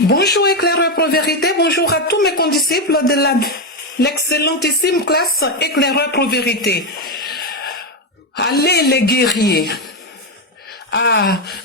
Bonjour éclaireur pour vérité, bonjour à tous mes condisciples de l'excellentissime classe éclaireur pour vérité. Allez les guerriers,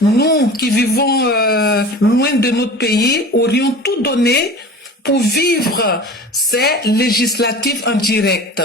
nous qui vivons loin de notre pays, aurions tout donné pour vivre ces législatives en direct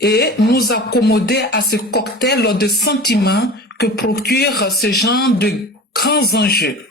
et nous accommoder à ce cocktail de sentiments que procure ce genre de grands enjeux.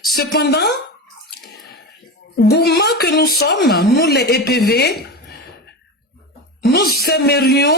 Cependant, gourmands que nous sommes, nous les EPV, nous aimerions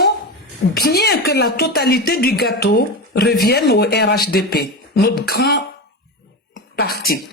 bien que la totalité du gâteau revienne au RHDP, notre grand parti.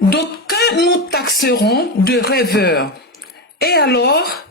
D'aucuns nous taxeront de rêveurs. Et alors,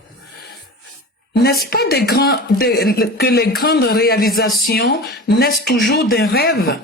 n'est-ce pas que les grandes réalisations naissent toujours d'un rêve?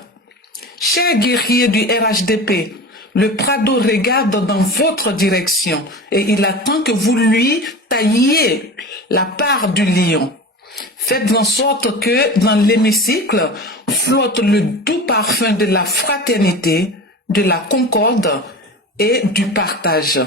Chers guerriers du RHDP, le Prado regarde dans votre direction et il attend que vous lui tailliez la part du lion. Faites en sorte que dans l'hémicycle flotte le doux parfum de la fraternité, de la concorde et du partage.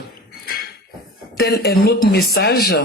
Tel est notre message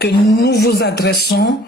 que nous vous adressons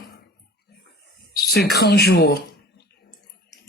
ce grand jour.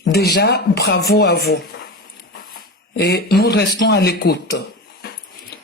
Déjà, bravo à vous. Et nous restons à l'écoute.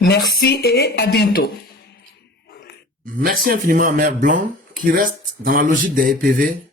Merci et à bientôt. Merci infiniment à Mère Blanc qui reste dans la logique des EPV,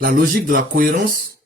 la logique de la cohérence,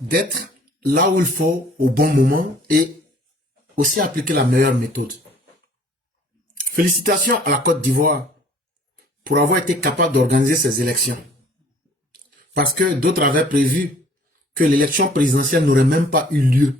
d'être là où il faut au bon moment et aussi appliquer la meilleure méthode. Félicitations à la Côte d'Ivoire pour avoir été capable d'organiser ces élections. Parce que d'autres avaient prévu que l'élection présidentielle n'aurait même pas eu lieu.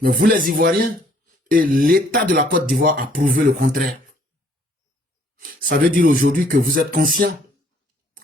Mais vous les Ivoiriens et l'État de la Côte d'Ivoire a prouvé le contraire. Ça veut dire aujourd'hui que vous êtes conscients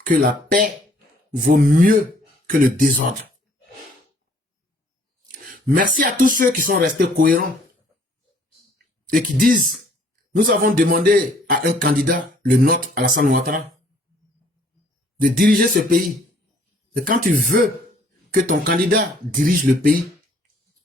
que la paix vaut mieux que le désordre. Merci à tous ceux qui sont restés cohérents et qui disent, nous avons demandé à un candidat, le nôtre, Alassane Ouattara, de diriger ce pays. Et quand tu veux que ton candidat dirige le pays,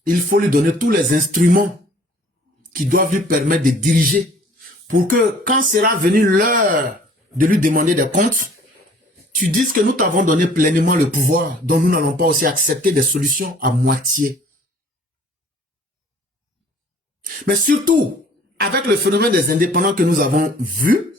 il faut lui donner tous les instruments qui doivent lui permettre de diriger pour que quand sera venue l'heure de lui demander des comptes, tu dises que nous t'avons donné pleinement le pouvoir, donc nous n'allons pas aussi accepter des solutions à moitié. Mais surtout, avec le phénomène des indépendants que nous avons vu,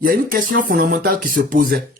il y a une question fondamentale qui se posait.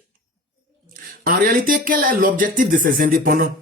En réalité, quel est l'objectif de ces indépendants?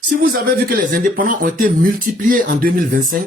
Si vous avez vu que les indépendants ont été multipliés en 2025,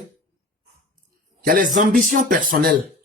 il y a les ambitions personnelles.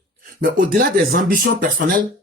Mais au-delà des ambitions personnelles,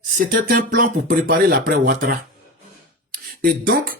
c'était un plan pour préparer l'après Ouattara. Et donc,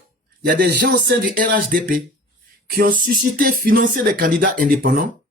il y a des gens au sein du RHDP qui ont suscité, financé des candidats indépendants.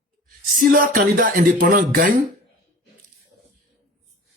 Si leur candidat indépendant gagne,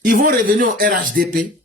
ils vont revenir au RHDP.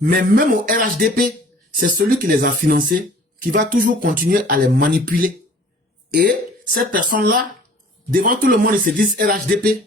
Mais même au RHDP, c'est celui qui les a financés qui va toujours continuer à les manipuler. Et ces personnes-là, devant tout le monde, ils se disent RHDP.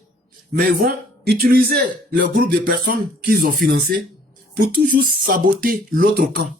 Mais ils vont utiliser le groupe de personnes qu'ils ont financés pour toujours saboter l'autre camp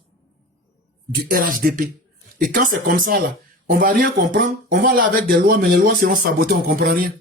du RHDP. Et quand c'est comme ça, là, on va rien comprendre. On va aller avec des lois, mais les lois seront sabotées, on ne comprend rien.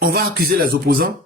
On va accuser les opposants.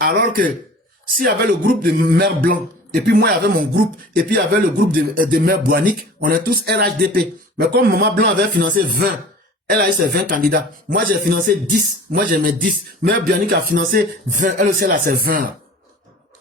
Alors que s'il y avait le groupe de Mère Blanc, et puis moi, il y avait mon groupe, et puis il y avait le groupe de Mère Bouanique, on est tous RHDP. Mais comme Maman Blanc avait financé 20, elle a eu ses 20 candidats. Moi, j'ai financé 10, moi j'ai mes 10. Mère Bouanique a financé 20, elle aussi, elle a ses 20. Là.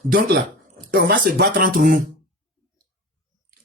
Donc là, on va se battre entre nous.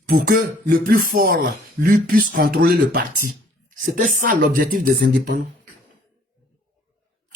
Pour que le plus fort, là, lui puisse contrôler le parti. C'était ça l'objectif des indépendants.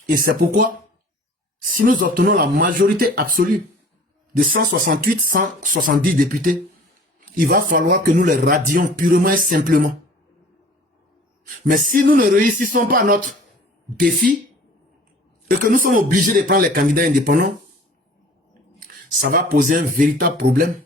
Et c'est pourquoi, si nous obtenons la majorité absolue, de 168, 170 députés, il va falloir que nous les radions purement et simplement. Mais si nous ne réussissons pas notre défi, et que nous sommes obligés de prendre les candidats indépendants, ça va poser un véritable problème.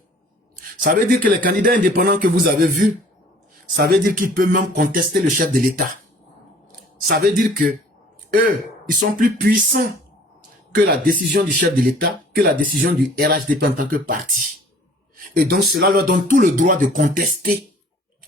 Ça veut dire que les candidats indépendants que vous avez vus, ça veut dire qu'ils peuvent même contester le chef de l'État. Ça veut dire que eux, ils sont plus puissants que la décision du chef de l'État, que la décision du RHDP en tant que parti. Et donc cela leur donne tout le droit de contester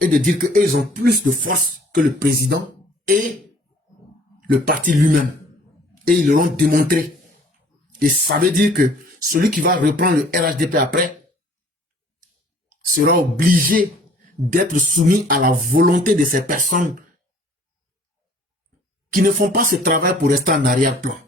et de dire qu'ils ont plus de force que le président et le parti lui-même. Et ils l'ont démontré. Et ça veut dire que celui qui va reprendre le RHDP après sera obligé d'être soumis à la volonté de ces personnes qui ne font pas ce travail pour rester en arrière-plan.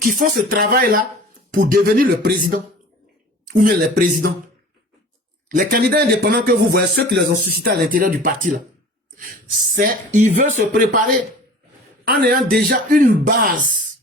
Qui font ce travail-là pour devenir le président. Ou bien les présidents. Les candidats indépendants que vous voyez, ceux qui les ont suscités à l'intérieur du parti, là, ils veulent se préparer en ayant déjà une base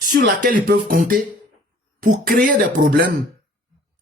sur laquelle ils peuvent compter pour créer des problèmes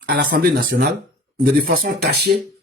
à l'Assemblée nationale, de façon cachée,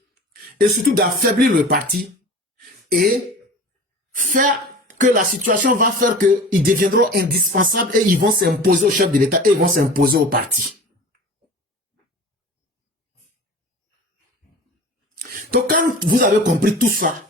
et surtout d'affaiblir le parti et faire que la situation va faire qu'ils deviendront indispensables et ils vont s'imposer au chef de l'État et ils vont s'imposer au parti. Donc quand vous avez compris tout ça,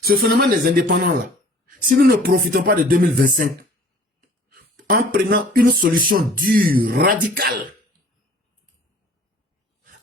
ce phénomène des indépendants là, si nous ne profitons pas de 2025, en prenant une solution dure, radicale,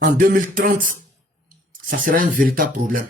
en 2030, ça sera un véritable problème.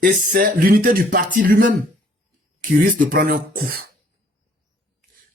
Et c'est l'unité du parti lui-même qui risque de prendre un coup.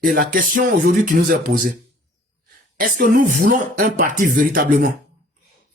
Et la question aujourd'hui qui nous est posée, est-ce que nous voulons un parti véritablement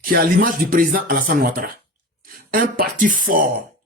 qui a l'image du président Alassane Ouattara, un parti fort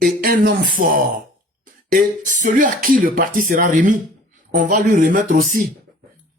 et un homme fort, et celui à qui le parti sera remis, on va lui remettre aussi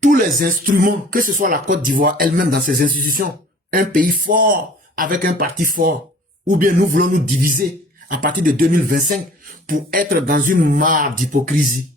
tous les instruments, que ce soit la Côte d'Ivoire elle-même dans ses institutions, un pays fort avec un parti fort, ou bien nous voulons nous diviser à partir de 2025 pour être dans une mare d'hypocrisie.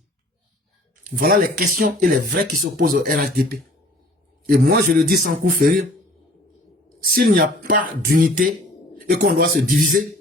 Voilà les questions et les vrais qui s'opposent au RHDP. Et moi je le dis sans coup férir, s'il n'y a pas d'unité et qu'on doit se diviser,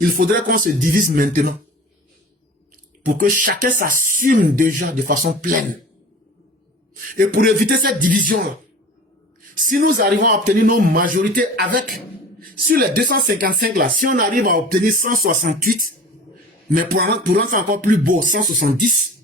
il faudrait qu'on se divise maintenant. Pour que chacun s'assume déjà de façon pleine. Et pour éviter cette division-là, si nous arrivons à obtenir nos majorités avec, sur les 255 là, si on arrive à obtenir 168, mais pour rendre ça encore plus beau, 170,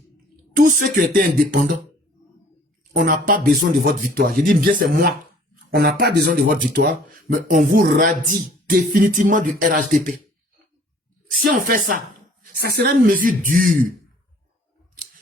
tous ceux qui étaient indépendants, on n'a pas besoin de votre victoire. Je dis bien c'est moi. On n'a pas besoin de votre victoire, mais on vous radie définitivement du RHDP. Si on fait ça, ça sera une mesure dure.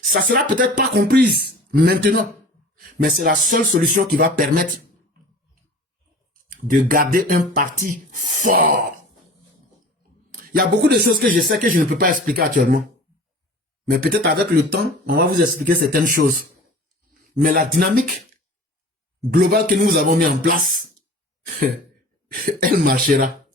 Ça sera peut-être pas comprise maintenant, mais c'est la seule solution qui va permettre de garder un parti fort. Il y a beaucoup de choses que je sais que je ne peux pas expliquer actuellement. Mais peut-être avec le temps, on va vous expliquer certaines choses. Mais la dynamique globale que nous avons mis en place, elle marchera.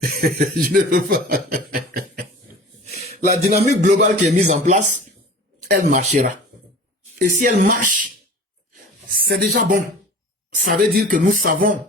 Je ne peux pas. La dynamique globale qui est mise en place, elle marchera. Et si elle marche, c'est déjà bon. Ça veut dire que nous savons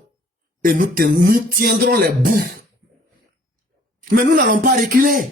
et nous tiendrons les bouts. Mais nous n'allons pas reculer.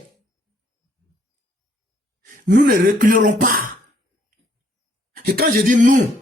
Nous ne reculerons pas. Et quand je dis nous,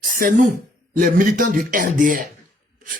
c'est nous, les militants du RDR,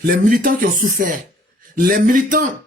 les militants qui ont souffert, les militants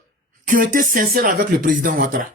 qui ont été sincères avec le président Ouattara,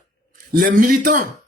les militants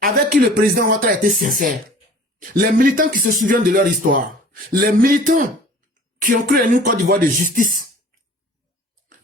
avec qui le président Ouattara était sincère, les militants qui se souviennent de leur histoire, les militants qui ont cru en une Côte d'Ivoire de justice,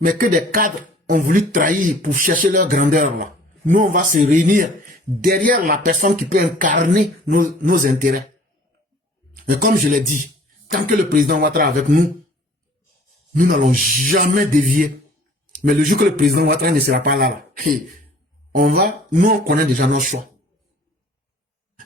mais que des cadres ont voulu trahir pour chercher leur grandeur là. Nous, on va se réunir derrière la personne qui peut incarner nos intérêts. Et comme je l'ai dit, tant que le président Ouattara est avec nous, nous n'allons jamais dévier. Mais le jour que le président Ouattara ne sera pas là, nous on connaît déjà nos choix.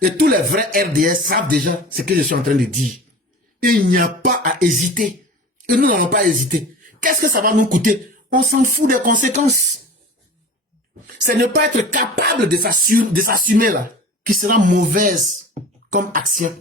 Et tous les vrais RDS savent déjà ce que je suis en train de dire. Et il n'y a pas à hésiter. Et nous n'allons pas hésiter. Qu'est-ce que ça va nous coûter? On s'en fout des conséquences. C'est ne pas être capable de s'assumer là, qui sera mauvaise comme action.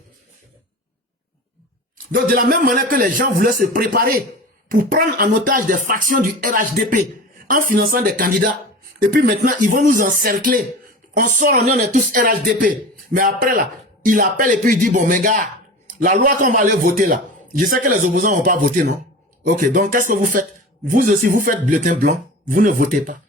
Donc de la même manière que les gens voulaient se préparer pour prendre en otage des factions du RHDP en finançant des candidats, et puis maintenant ils vont nous encercler. On sort, on est tous RHDP. Mais après là, il appelle et puis il dit, bon mes gars, la loi qu'on va aller voter là, je sais que les opposants ne vont pas voter, non? Ok, donc qu'est-ce que vous faites? Vous aussi, vous faites bulletin blanc, vous ne votez pas.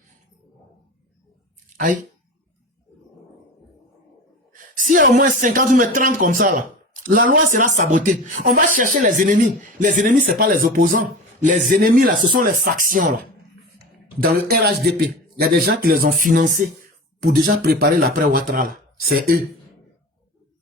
Aïe. S'il y a au moins 50 ou 30 comme ça là, La loi sera sabotée. On va chercher les ennemis. Les ennemis, ce n'est pas les opposants. Les ennemis, là, ce sont les factions, là. Dans le RHDP, il y a des gens qui les ont financés pour déjà préparer l'après Ouattara, là. C'est eux.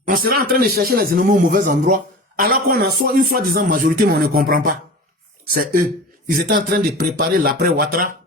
On sera en train de chercher les ennemis au mauvais endroit, alors qu'on en soit une soi-disant majorité, mais on ne comprend pas. C'est eux. Ils étaient en train de préparer l'après Ouattara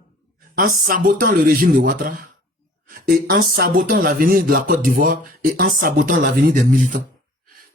en sabotant le régime de Ouattara et en sabotant l'avenir de la Côte d'Ivoire et en sabotant l'avenir des militants.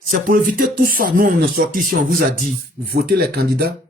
C'est pour éviter tout ça. Nous, on est sortis ici, on vous a dit, votez les candidats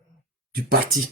du parti.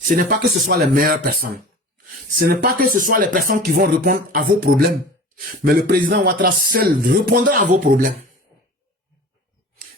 Ce n'est pas que ce soit les meilleures personnes. Ce n'est pas que ce soit les personnes qui vont répondre à vos problèmes. Mais le président Ouattara seul répondra à vos problèmes.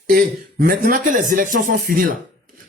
Et maintenant que les élections sont finies là,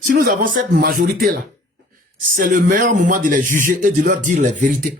si nous avons cette majorité là, c'est le meilleur moment de les juger et de leur dire la vérité.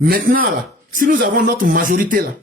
Maintenant là, si nous avons notre majorité là,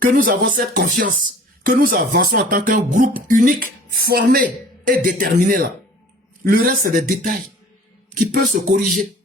que nous avons cette confiance, que nous avançons en tant qu'un groupe unique, formé et déterminé là, le reste c'est des détails qui peuvent se corriger.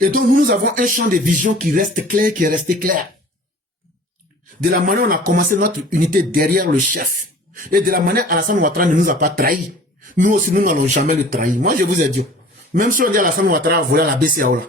Et donc nous avons un champ de vision qui reste clair, qui est resté clair. De la manière on a commencé notre unité derrière le chef. Et de la manière Alassane Ouattara ne nous a pas trahis. Nous aussi nous n'allons jamais le trahir. Moi je vous ai dit, même si on dit Alassane Ouattara volé à la BCAO là,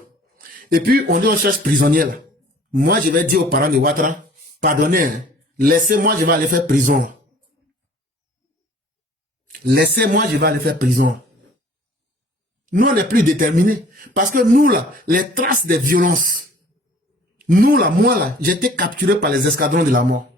et puis on dit on cherche prisonnier là, moi je vais dire aux parents de Ouattara, pardonnez, hein, laissez-moi, je vais aller faire prison. Laissez-moi, je vais aller faire prison. Nous, on n'est plus déterminés. Parce que nous, là, les traces des violences, nous, là, moi, là, j'ai été capturé par les escadrons de la mort.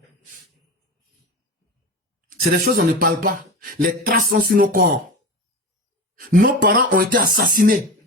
C'est des choses on ne parle pas. Les traces sont sur nos corps. Nos parents ont été assassinés.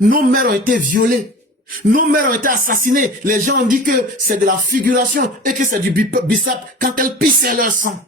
Nos mères ont été violées. Nos mères ont été assassinées. Les gens ont dit que c'est de la figuration et que c'est du bissap quand elles pissaient leur sang.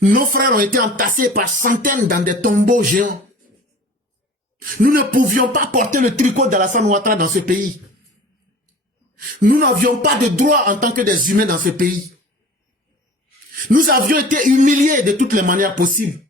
Nos frères ont été entassés par centaines dans des tombeaux géants. Nous ne pouvions pas porter le tricot d'Alassane Ouattara dans ce pays. Nous n'avions pas de droit en tant que des humains dans ce pays. Nous avions été humiliés de toutes les manières possibles.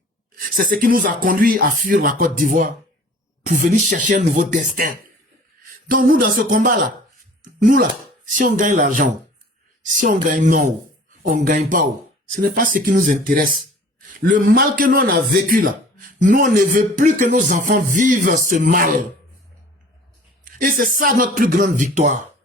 C'est ce qui nous a conduit à fuir la Côte d'Ivoire pour venir chercher un nouveau destin. Donc nous, dans ce combat-là, nous là, si on gagne l'argent, si on gagne non, on ne gagne pas, ce n'est pas ce qui nous intéresse. Le mal que nous on a vécu là, nous on ne veut plus que nos enfants vivent ce mal. Et c'est ça notre plus grande victoire.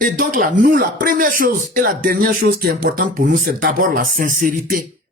Et donc là, nous, la première chose et la dernière chose qui est importante pour nous, c'est d'abord la sincérité.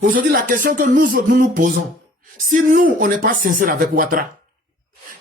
Aujourd'hui, la question que nous autres, nous posons, si nous, on n'est pas sincères avec Ouattara,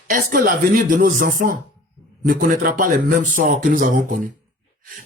est-ce que l'avenir de nos enfants ne connaîtra pas les mêmes sorts que nous avons connus?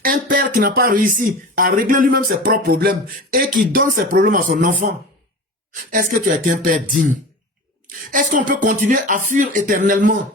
Un père qui n'a pas réussi à régler lui-même ses propres problèmes et qui donne ses problèmes à son enfant, est-ce que tu as été un père digne? Est-ce qu'on peut continuer à fuir éternellement?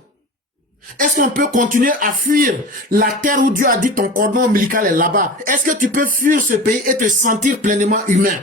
Est-ce qu'on peut continuer à fuir la terre où Dieu a dit ton cordon ombilical est là-bas? Est-ce que tu peux fuir ce pays et te sentir pleinement humain?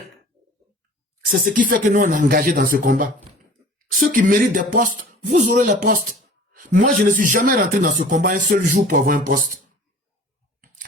C'est ce qui fait que nous on est engagés dans ce combat. Ceux qui méritent des postes, vous aurez les postes. Moi, je ne suis jamais rentré dans ce combat un seul jour pour avoir un poste.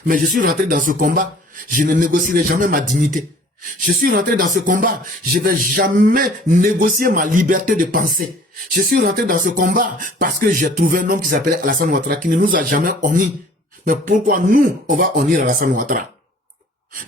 Mais je suis rentré dans ce combat, je ne négocierai jamais ma dignité. Je suis rentré dans ce combat, je ne vais jamais négocier ma liberté de penser. Je suis rentré dans ce combat parce que j'ai trouvé un homme qui s'appelait Alassane Ouattara qui ne nous a jamais honni. Mais pourquoi nous, on va honnir Alassane Ouattara?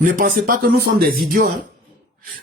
Ne pensez pas que nous sommes des idiots. Hein?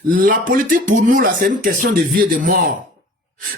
La politique pour nous, là, c'est une question de vie et de mort.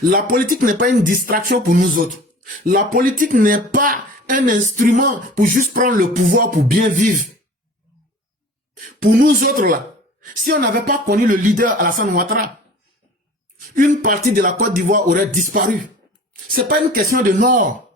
La politique n'est pas une distraction pour nous autres. La politique n'est pas un instrument pour juste prendre le pouvoir pour bien vivre. Pour nous autres, là, si on n'avait pas connu le leader Alassane Ouattara, une partie de la Côte d'Ivoire aurait disparu. Ce n'est pas une question de nord.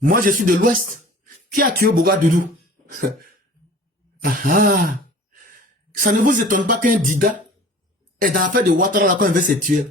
Moi, je suis de l'ouest. Qui a tué Bougadoudou? Ça ne vous étonne pas qu'un Dida est dans l'affaire de Ouattara là quand il veut se tuer.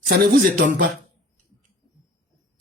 Ça ne vous étonne pas.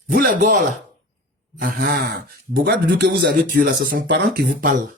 Vous les gars là. Bougadoudou que vous avez tué là, ce sont vos parents qui vous parlent.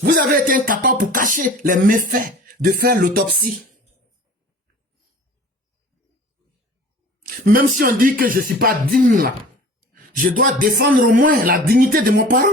Vous avez été incapable pour cacher les méfaits de faire l'autopsie. Même si on dit que je ne suis pas digne là, je dois défendre au moins la dignité de mon parent.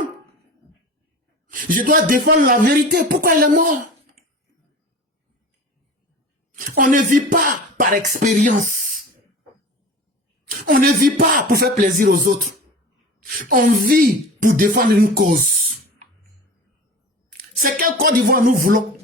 Je dois défendre la vérité. Pourquoi il est mort? On ne vit pas par expérience. On ne vit pas pour faire plaisir aux autres. On vit pour défendre une cause. C'est quelle Côte d'Ivoire nous voulons?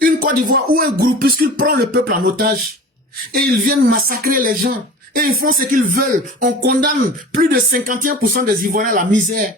Une Côte d'Ivoire où un groupuscule prend le peuple en otage et ils viennent massacrer les gens et ils font ce qu'ils veulent. On condamne plus de 51% des Ivoiriens à la misère.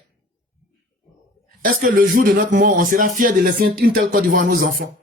Est-ce que le jour de notre mort, on sera fier de laisser une telle Côte d'Ivoire à nos enfants?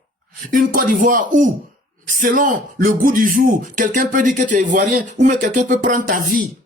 Une Côte d'Ivoire où, selon le goût du jour, quelqu'un peut dire que tu es ivoirien ou même quelqu'un peut prendre ta vie.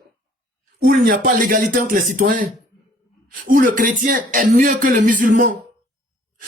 Où il n'y a pas l'égalité entre les citoyens. Où le chrétien est mieux que le musulman.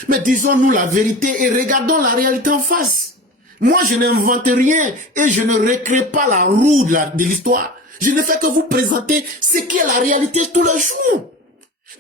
Mais disons-nous la vérité et regardons la réalité en face. Moi, je n'invente rien et je ne recrée pas la roue de l'histoire. Je ne fais que vous présenter ce qui est la réalité tous les jours.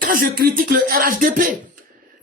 Quand je critique le RHDP,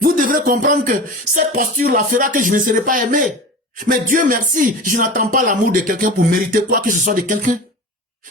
vous devrez comprendre que cette posture-là fera que je ne serai pas aimé. Mais Dieu merci, je n'attends pas l'amour de quelqu'un pour mériter quoi que ce soit de quelqu'un.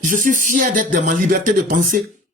Je suis fier d'être dans ma liberté de penser.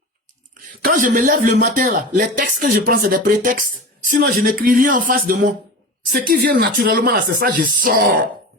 Quand je me lève le matin, là, les textes que je prends, c'est des prétextes. Sinon, je n'écris rien en face de moi. Ce qui vient naturellement, là, c'est ça, je sors.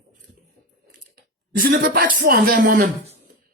Je ne peux pas être faux envers moi-même.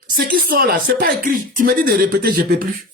Ce qui sort là, c'est pas écrit. Tu me dis de répéter, je ne peux plus.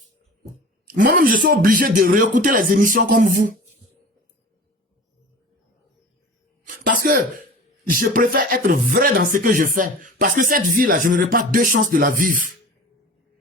Moi-même, je suis obligé de réécouter les émissions comme vous. Parce que je préfère être vrai dans ce que je fais. Parce que cette vie-là, je n'aurai pas deux chances de la vivre.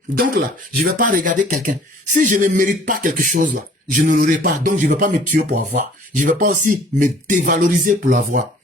Donc là, je ne vais pas regarder quelqu'un. Si je ne mérite pas quelque chose là, je ne l'aurai pas. Donc je ne vais pas me tuer pour avoir. Je ne vais pas aussi me dévaloriser pour l'avoir.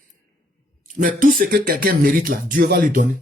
Mais tout ce que quelqu'un mérite là, Dieu va lui donner.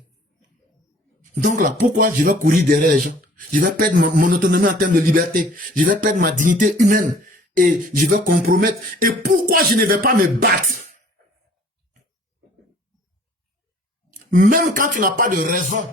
Donc là, pourquoi je vais courir derrière les gens? Je vais perdre mon autonomie en termes de liberté. Je vais perdre ma dignité humaine. Et je vais compromettre. Et pourquoi je ne vais pas me battre? Même quand tu n'as pas de raison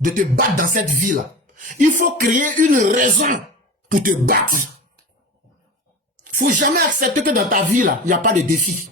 de te battre dans cette vie-là, il faut créer une raison pour te battre. Il ne faut jamais accepter que dans ta vie-là, il n'y a pas de défi.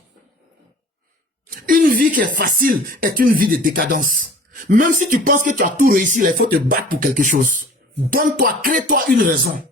Une vie qui est facile est une vie de décadence. Même si tu penses que tu as tout réussi, là, il faut te battre pour quelque chose. Donne-toi, crée-toi une raison.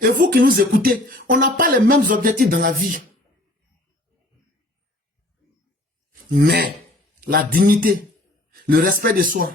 Et vous qui nous écoutez, on n'a pas les mêmes objectifs dans la vie. Mais la dignité, le respect de soi,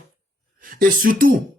et surtout,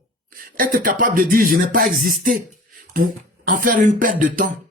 être capable de dire je n'ai pas existé pour en faire une perte de temps.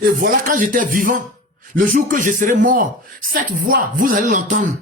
Et voilà, quand j'étais vivant, le jour que je serai mort, cette voix, vous allez l'entendre.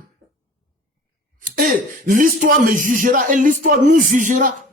Et l'histoire me jugera et l'histoire nous jugera.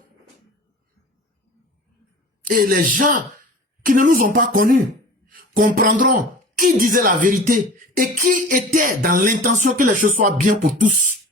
Et les gens qui ne nous ont pas connus comprendront qui disait la vérité et qui était dans l'intention que les choses soient bien pour tous.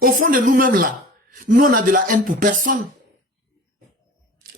Au fond de nous-mêmes là, nous on a de la haine pour personne.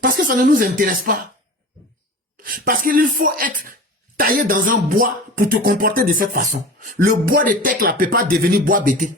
Parce que ça ne nous intéresse pas. Parce qu'il faut être taillé dans un bois pour te comporter de cette façon. Le bois de teck là ne peut pas devenir bois bété.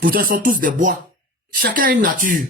Pourtant ils sont tous des bois. Chacun a une nature.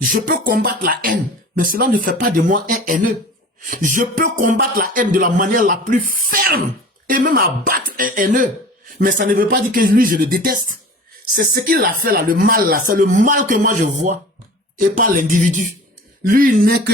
Je peux combattre la haine, mais cela ne fait pas de moi un haineux. Je peux combattre la haine de la manière la plus ferme et même abattre un haineux. Mais ça ne veut pas dire que lui, je le déteste. C'est ce qu'il a fait là, le mal là. C'est le mal que moi je vois et pas l'individu. Lui, il n'est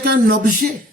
qu'un objet.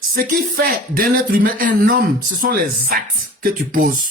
Ce qui fait d'un être humain un homme, ce sont les actes que tu poses.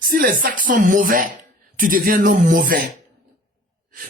Si les actes sont mauvais, tu deviens un homme mauvais.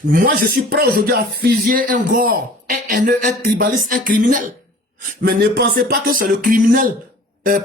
Moi, je suis prêt aujourd'hui à fusiller un gore, un haineux, un tribaliste, un criminel. Mais ne pensez pas que c'est le criminel,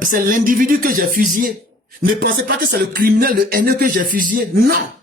c'est l'individu que j'ai fusillé. Ne pensez pas que c'est le criminel, le haineux que j'ai fusillé. Non,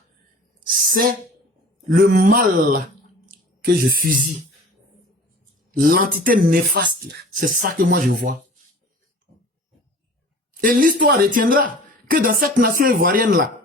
c'est le mal que je fusille. L'entité néfaste, c'est ça que moi je vois. Et l'histoire retiendra que dans cette nation ivoirienne-là,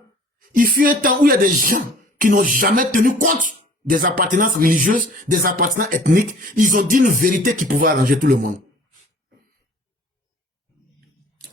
il fut un temps où il y a des gens qui n'ont jamais tenu compte des appartenances religieuses, des appartenances ethniques. Ils ont dit une vérité qui pouvait arranger tout le monde.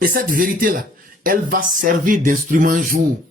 Et cette vérité-là, elle va servir d'instrument un jour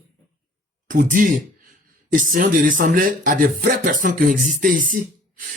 pour dire, essayons de ressembler à des vraies personnes qui ont existé ici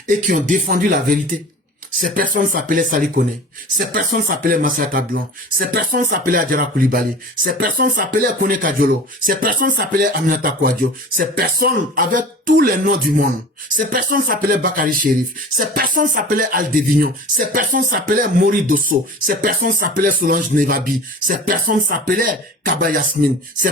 et qui ont défendu la vérité. Ces personnes s'appelaient Sali Kone. Ces personnes s'appelaient Massata Blanc. Ces personnes s'appelaient Adjara Koulibaly. Ces personnes s'appelaient Kone Kadiolo. Ces personnes s'appelaient Aminata Kouadio. Ces personnes avaient tous les noms du monde. Ces personnes s'appelaient Bakary Chérif. Ces personnes s'appelaient Aldevignon. Ces personnes s'appelaient Mori Dosso. Ces personnes s'appelaient Solange Nevabi. Ces personnes s'appelaient Kaba Yasmine. Ces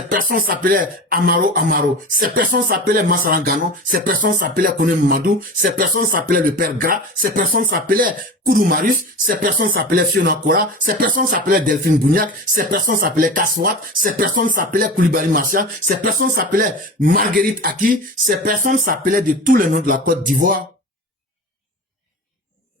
personnes s'appelaient Amaro. Ces personnes s'appelaient Massarangano. Ces personnes s'appelaient Kone Mamadou. Ces personnes s'appelaient le Père Gras. Ces personnes s'appelaient Koudou Marius. Ces personnes s'appelaient Fiona Kora. Ces personnes s'appelaient Delphine Bougnac. Ces personnes s'appelaient Kaswat. Ces personnes s'appelaient Koulibaly Martial. Ces personnes s'appelaient Marguerite Aki. Ces personnes s'appelaient de tous les noms de la Côte d'Ivoire.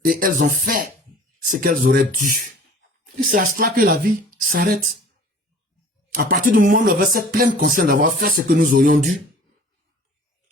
Et elles ont fait ce qu'elles auraient dû. Et c'est à cela que la vie s'arrête. À partir du moment où on avait cette pleine conscience d'avoir fait ce que nous aurions dû,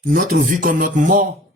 notre vie comme notre mort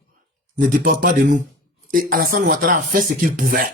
ne dépend pas de nous. Et Alassane Ouattara a fait ce qu'il pouvait.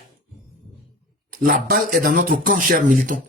La balle est dans notre camp, chers militants.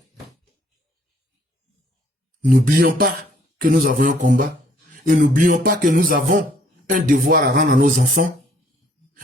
N'oublions pas que nous avons un combat. Et n'oublions pas que nous avons un devoir à rendre à nos enfants.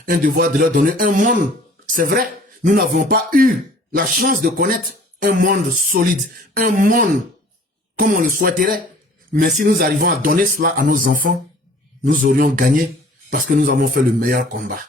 Un devoir de leur donner un monde. C'est vrai, nous n'avons pas eu la chance de connaître un monde solide. Un monde comme on le souhaiterait. Mais si nous arrivons à donner cela à nos enfants, nous aurions gagné parce que nous avons fait le meilleur combat.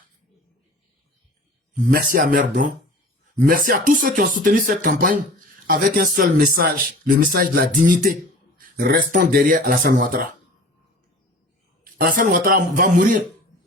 Merci à Mère Blanc. Merci à tous ceux qui ont soutenu cette campagne avec un seul message, le message de la dignité. Restons derrière Alassane Ouattara. Alassane Ouattara va mourir.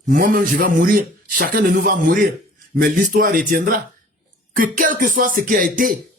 Moi-même, je vais mourir. Chacun de nous va mourir. Mais l'histoire retiendra que quel que soit ce qui a été,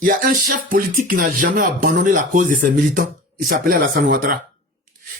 il y a un chef politique qui n'a jamais abandonné la cause de ses militants. Il s'appelait Alassane Ouattara.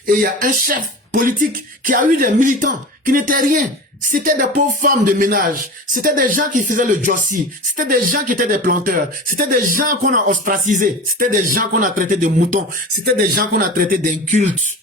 Et il y a un chef politique qui a eu des militants qui n'étaient rien. C'était des pauvres femmes de ménage. C'était des gens qui faisaient le jossi. C'était des gens qui étaient des planteurs. C'était des gens qu'on a ostracisés. C'était des gens qu'on a traités de moutons. C'était des gens qu'on a traités d'incultes.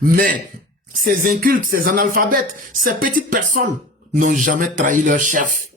Mais ces incultes, ces analphabètes, ces petites personnes n'ont jamais trahi leur chef.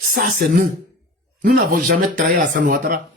Ça, c'est nous. Nous n'avons jamais trahi Alassane Ouattara.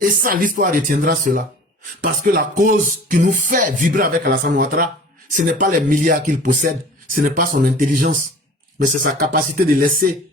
Et ça, l'histoire retiendra cela. Parce que la cause qui nous fait vibrer avec Alassane Ouattara, ce n'est pas les milliards qu'il possède, ce n'est pas son intelligence, mais c'est sa capacité de laisser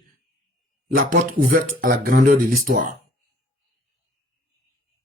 la porte ouverte à la grandeur de l'histoire.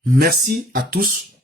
Merci à tous.